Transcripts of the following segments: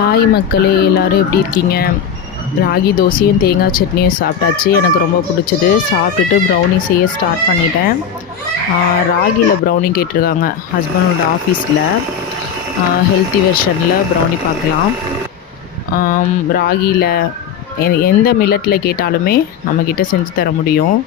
Hi மக்களே, எல்லோரும் எப்படி இருக்கீங்க? ராகி தோசையும் தேங்காய் சட்னியும் சாப்பிட்டாச்சு. எனக்கு ரொம்ப பிடிச்சது. சாப்பிட்டுட்டு ப்ரௌனி செய்ய ஸ்டார்ட் பண்ணிட்டேன். ராகியில் ப்ரௌனி கேட்டிருக்காங்க ஹஸ்பண்டோட ஆஃபீஸில். ஹெல்த்தி வெர்ஷனில் ப்ரௌனி பார்க்கலாம். ராகியில் எந்த மில்லட்டில் கேட்டாலுமே நம்மக்கிட்ட செஞ்சு தர முடியும்.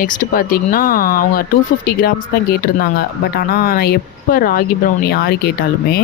நெக்ஸ்ட்டு பார்த்திங்கன்னா அவங்க 250 கிராம்ஸ் தான் கேட்டிருந்தாங்க. பட் ஆனால் நான் எப்போ ராகி ப்ரௌனி யார் கேட்டாலுமே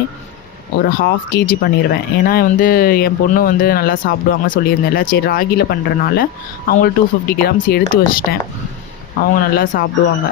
ஒரு 1/2 kg பண்ணிடுவேன். ஏன்னா என் பொண்ணு நல்லா சாப்பிடுவாங்க சொல்லியிருந்தேன்ல. சரி, ராகியில் பண்ணுறனால அவங்களுக்கு 250 கிராம்ஸ் எடுத்து வச்சிட்டேன். அவங்க நல்லா சாப்பிடுவாங்க.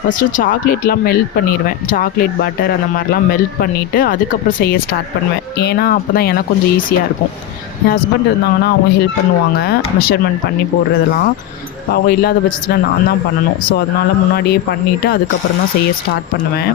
ஃபஸ்ட்டு சாக்லேட்லாம் மெல்ட் பண்ணிடுவேன். சாக்லேட் பட்டர் அந்த மாதிரிலாம் மெல்ட் பண்ணிவிட்டு அதுக்கப்புறம் செய்ய ஸ்டார்ட் பண்ணுவேன். ஏன்னா அப்போ தான் எனக்கு கொஞ்சம் ஈஸியாக இருக்கும். என் ஹஸ்பண்ட் இருந்தாங்கன்னா அவங்க ஹெல்ப் பண்ணுவாங்க மெஷர்மெண்ட் பண்ணி போடுறதெல்லாம். இப்போ அவங்க இல்லாத பட்சத்தில் நான் தான் பண்ணணும். ஸோ அதனால் முன்னாடியே பண்ணிவிட்டு அதுக்கப்புறம் தான் செய்ய ஸ்டார்ட் பண்ணுவேன்.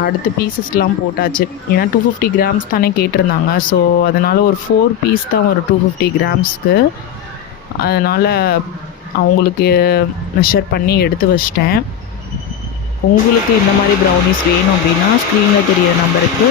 அடுத்து பீசஸ்லாம் போட்டாச்சு. ஏன்னா 250 கிராம்ஸ் தானே கேட்டிருந்தாங்க. ஸோ அதனால் ஒரு 4 பீஸ் தான் ஒரு 250 கிராம்ஸ்க்கு. அதனால் அவங்களுக்கு மெஷர் பண்ணி எடுத்து வச்சிட்டேன். உங்களுக்கு இந்த மாதிரி ப்ரௌனிஸ் வேணும் அப்படின்னா ஸ்க்ரீனில் தெரியிற நம்பருக்கு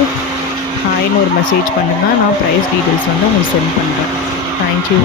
ஹாய்னு ஒரு மெசேஜ் பண்ணுங்கள். நான் ப்ரைஸ் டீட்டெயில்ஸ் உங்களுக்கு சென்ட் பண்ணுறேன். தேங்க்யூ.